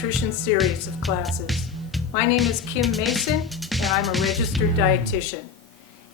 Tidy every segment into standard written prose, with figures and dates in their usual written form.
nutrition series of classes. My name is Kim Mason and I'm a registered dietitian.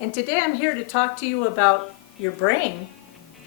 And today I'm here to talk to you about your brain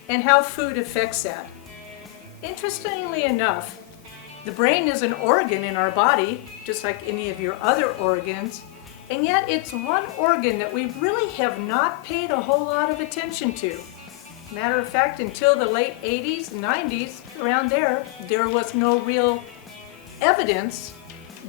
and how food affects that. Interestingly enough, the brain is an organ in our body, just like any of your other organs, and yet it's one organ that we really have not paid a whole lot of attention to. Matter of fact, until the late 80s, 90s, around there was no real evidence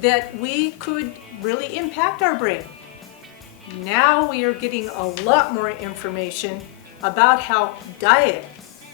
that we could really impact our brain. Now we are getting a lot more information about how diet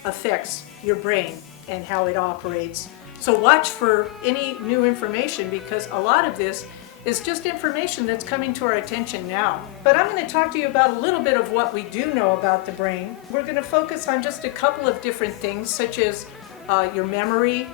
affects your brain and how it operates. So watch for any new information, because a lot of this is just information that's coming to our attention now. But I'm going to talk to you about a little bit of what we do know about the brain. We're going to focus on just a couple of different things, such as your memory,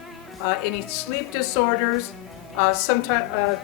any sleep disorders, sometimes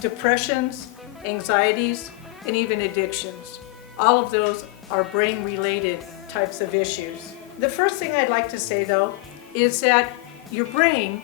depressions, anxieties, and even addictions. All of those are brain-related types of issues. The first thing I'd like to say, though, is that your brain,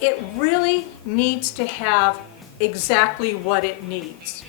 it really needs to have exactly what it needs.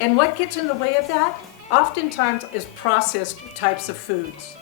And what gets in the way of that? Oftentimes is processed types of foods.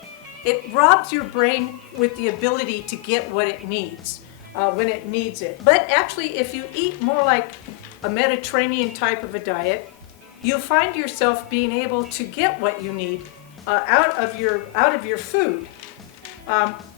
It robs your brain with the ability to get what it needs when it needs it. But actually, if you eat more like a Mediterranean type of a diet, you'll find yourself being able to get what you need out of your food.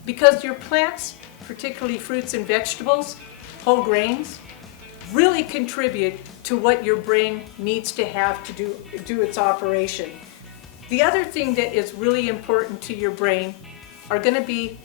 Because your plants, particularly fruits and vegetables, whole grains, really contribute to what your brain needs to have to do its operation. The other thing that is really important to your brain are going to be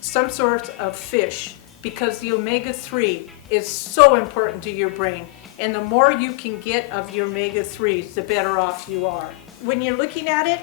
some sort of fish, because the omega-3 is so important to your brain. And the more you can get of your omega-3s, the better off you are. When you're looking at it,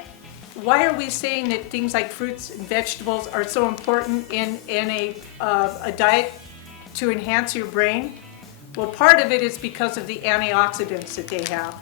why are we saying that things like fruits and vegetables are so important in a diet to enhance your brain? Well, part of it is because of the antioxidants that they have.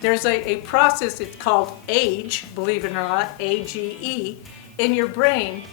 There's a process that's called AGE, believe it or not, AGE, in your brain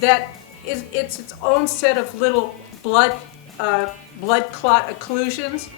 that it's its own set of little blood clot occlusions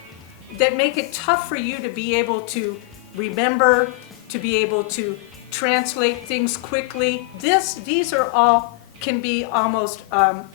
that make it tough for you to be able to remember, to be able to translate things quickly. These are all can be almost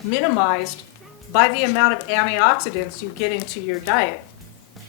minimized by the amount of antioxidants you get into your diet.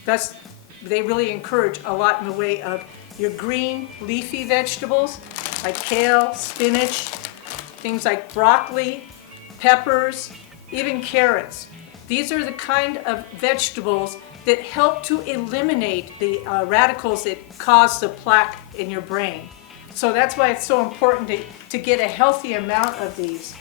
Thus, they really encourage a lot in the way of your green leafy vegetables like kale, spinach, things like broccoli, peppers, even carrots. These are the kind of vegetables that help to eliminate the radicals that cause the plaque in your brain. So that's why it's so important to get a healthy amount of these.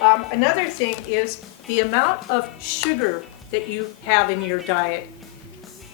Another thing is the amount of sugar that you have in your diet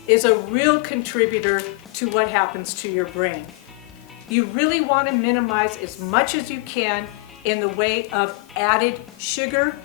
is a real contributor to what happens to your brain. You really want to minimize as much as you can in the way of added sugar,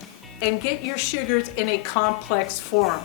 and get your sugars in a complex form.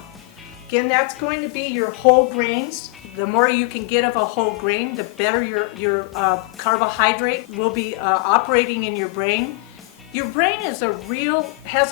Again, that's going to be your whole grains. The more you can get of a whole grain, the better your carbohydrate will be operating in your brain. Your brain has a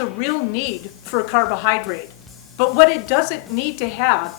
real need for carbohydrate, but what it doesn't need to have,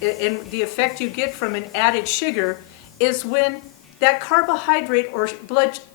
and the effect you get from an added sugar, is when that carbohydrate or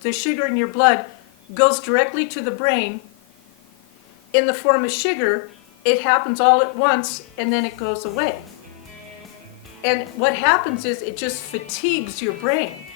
the sugar in your blood goes directly to the brain in the form of sugar. It happens all at once and then it goes away. And what happens is it just fatigues your brain.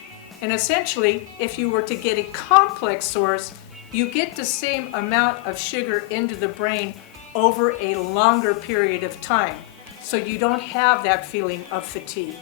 And essentially, if you were to get a complex source, you get the same amount of sugar into the brain over a longer period of time. So you don't have that feeling of fatigue.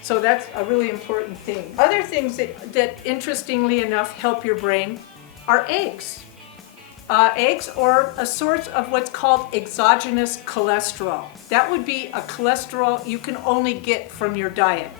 So that's a really important thing. Other things that interestingly enough help your brain are eggs. Eggs are a source of what's called exogenous cholesterol. That would be a cholesterol you can only get from your diet.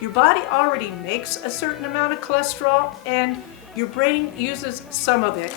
Your body already makes a certain amount of cholesterol and your brain uses some of it,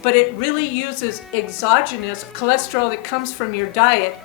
but it really uses exogenous cholesterol that comes from your diet.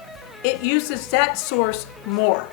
It uses that source more.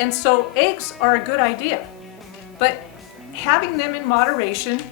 And so eggs are a good idea, but having them in moderation,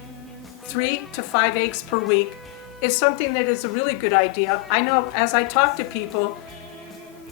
3 to 5 eggs per week, is something that is a really good idea. I know as I talk to people,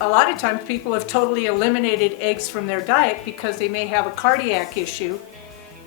a lot of times people have totally eliminated eggs from their diet because they may have a cardiac issue.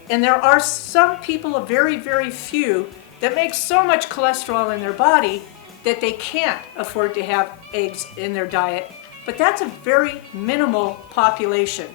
And there are some people, a very, very few, that make so much cholesterol in their body that they can't afford to have eggs in their diet. But that's a very minimal population.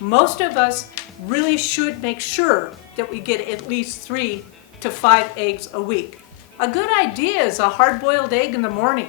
Most of us really should make sure that we get at least 3 to 5 eggs a week. A good idea is a hard-boiled egg in the morning.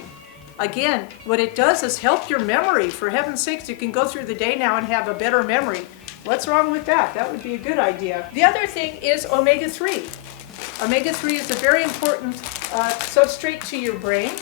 Again, what it does is help your memory. For heaven's sakes, you can go through the day now and have a better memory. What's wrong with that? That would be a good idea. The other thing is omega-3. Omega-3 is a very important substrate to your brain.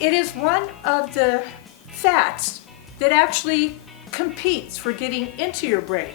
It is one of the fats that actually competes for getting into your brain.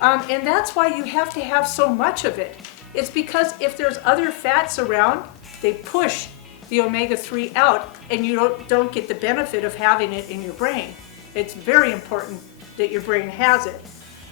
And that's why you have to have so much of it. It's because if there's other fats around, they push the omega-3 out and you don't get the benefit of having it in your brain. It's very important that your brain has it.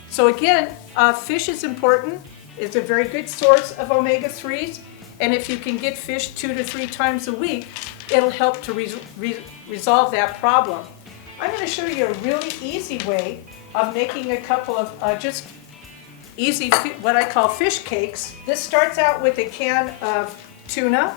So again, fish is important. It's a very good source of omega-3s, and if you can get fish 2 to 3 times a week, it'll help to resolve that problem. I'm going to show you a really easy way of making a couple of just easy, what I call fish cakes. This starts out with a can of tuna.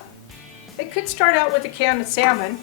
It could start out with a can of salmon,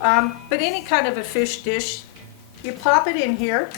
but any kind of a fish dish. You pop it in here.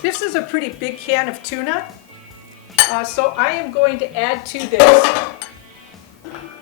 This is a pretty big can of tuna, so I am going to add to this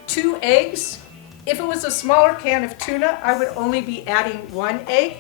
2 eggs. If it was a smaller can of tuna, I would only be adding 1 egg.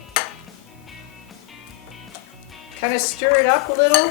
Kind of stir it up a little.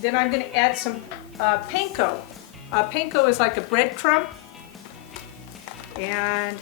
Then I'm going to add some panko. Panko is like a breadcrumb, and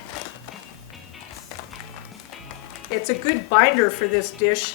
it's a good binder for this dish.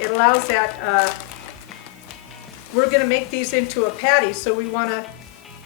It allows that, we're going to make these into a patty, so we want to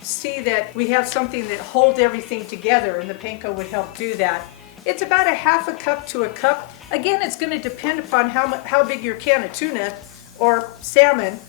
see that we have something that holds everything together, and the panko would help do that. It's about a 1/2 cup to a cup. Again, it's going to depend upon how big your can of tuna or salmon,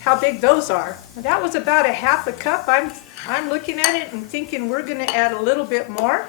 how big those are. That was about a 1/2 cup. I'm looking at it and thinking we're going to add a little bit more.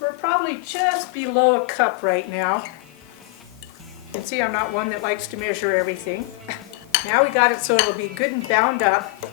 We're probably just below a cup right now. You can see I'm not one that likes to measure everything. Now we got it so it'll be good and bound up.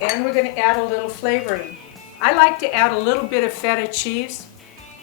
And we're going to add a little flavoring. I like to add a little bit of feta cheese.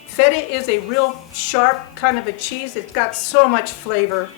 Feta is a real sharp kind of a cheese. It's got so much flavor.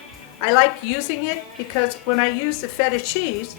I like using it because when I use the feta cheese,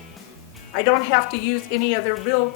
I don't have to use any other real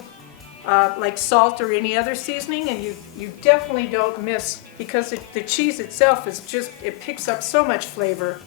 like salt or any other seasoning, and you definitely don't miss, because the cheese itself is just, it picks up so much flavor.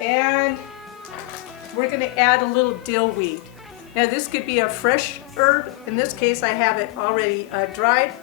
And we're going to add a little dill weed. Now this could be a fresh herb. In this case I have it already dried,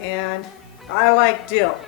and I like dill.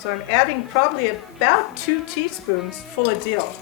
So I'm adding probably about 2 teaspoons full of dill.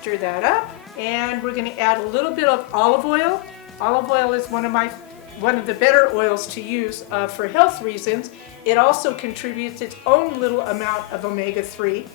Stir that up, and we're going to add a little bit of olive oil. Olive oil is one of the better oils to use for health reasons. It also contributes its own little amount of omega-3.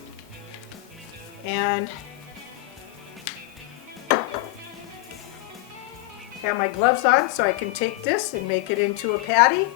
And have my gloves on so I can take this and make it into a patty.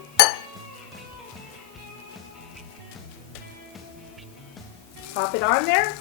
Pop it on there.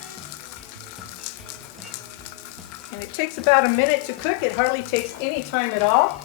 And it takes about a minute to cook. It hardly takes any time at all.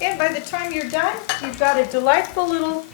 And by the time you're done, you've got a delightful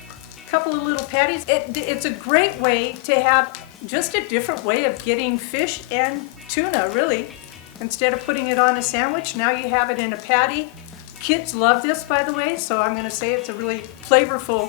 couple of little patties. It's a great way to have just a different way of getting fish and tuna, really. Instead of putting it on a sandwich, now you have it in a patty. Kids love this, by the way, so I'm going to say it's a really flavorful,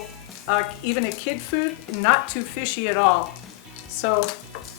even a kid food, not too fishy at all. So,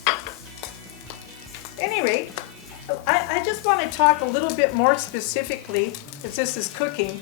at any rate, I just want to talk a little bit more specifically, as this is cooking,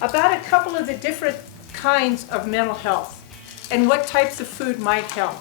about a couple of the different kinds of mental health and what types of food might help.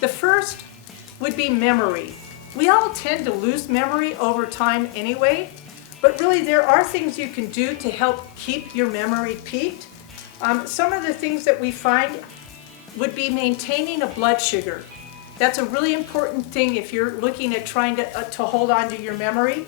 The first would be memory. We all tend to lose memory over time anyway, but really there are things you can do to help keep your memory peaked. Some of the things that we find would be maintaining a blood sugar. That's a really important thing if you're looking at trying to hold on to your memory.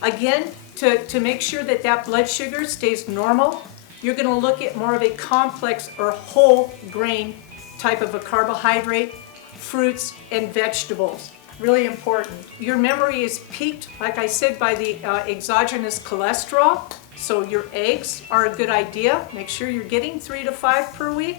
Again, to make sure that that blood sugar stays normal, you're going to look at more of a complex or whole grain type of a carbohydrate, fruits and vegetables. Really important. Your memory is peaked, like I said, by the exogenous cholesterol. So your eggs are a good idea. Make sure you're getting 3 to 5 per week.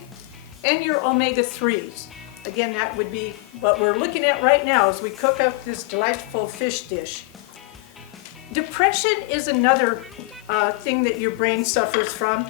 And your omega-3s. Again, that would be what we're looking at right now as we cook up this delightful fish dish. Depression is another thing that your brain suffers from.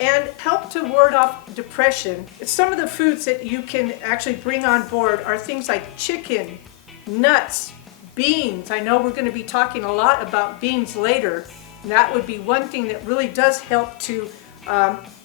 And help to ward off depression, some of the foods that you can actually bring on board are things like chicken, nuts, beans. I know we're going to be talking a lot about beans later. And that would be one thing that really does help to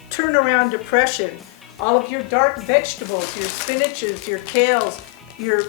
turn around depression. All of your dark vegetables, your spinaches, your kales, your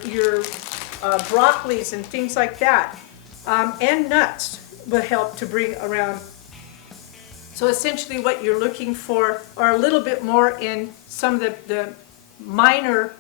broccolis and things like that, and nuts will help to bring around. So essentially what you're looking for are a little bit more in some of the minor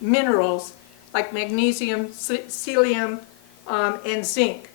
minerals like magnesium, selenium, and zinc,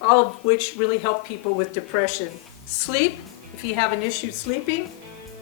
all of which really help people with depression. Sleep, if you have an issue sleeping,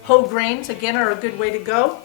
whole grains again are a good way to go.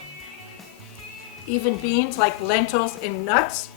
Even beans like lentils and nuts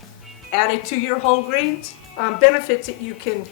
added to your whole grains. Benefits that you can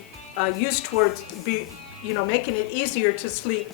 use towards making it easier to sleep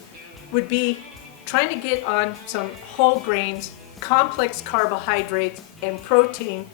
would be trying to get on some whole grains, complex carbohydrates, and protein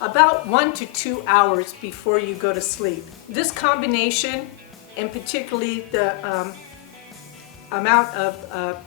about 1 to 2 hours before you go to sleep. This combination, and particularly the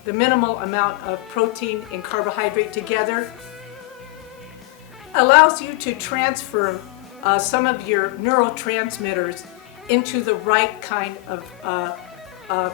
minimal amount of protein and carbohydrate together, allows you to transfer some of your neurotransmitters into the right kind of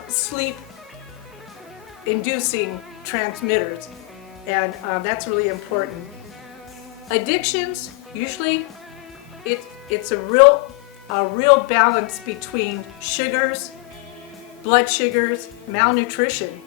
sleep-inducing transmitters, and that's really important. Addictions, usually it's a real balance between sugars, blood sugars, malnutrition.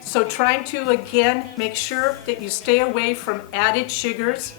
So trying to, again, make sure that you stay away from added sugars.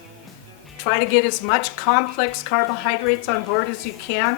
Try to get as much complex carbohydrates on board as you can.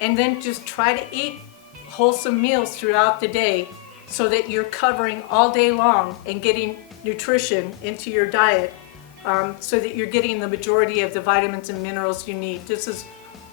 And then just try to eat wholesome meals throughout the day so that you're covering all day long and getting nutrition into your diet so that you're getting the majority of the vitamins and minerals you need. This is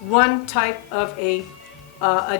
one type of a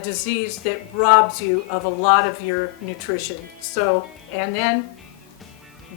disease that robs you of a lot of your nutrition. So, and then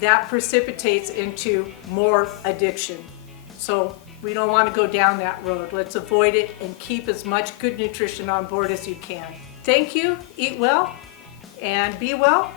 that precipitates into more addiction. So we don't want to go down that road. Let's avoid it and keep as much good nutrition on board as you can. Thank you. Eat well and be well.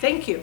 Thank you.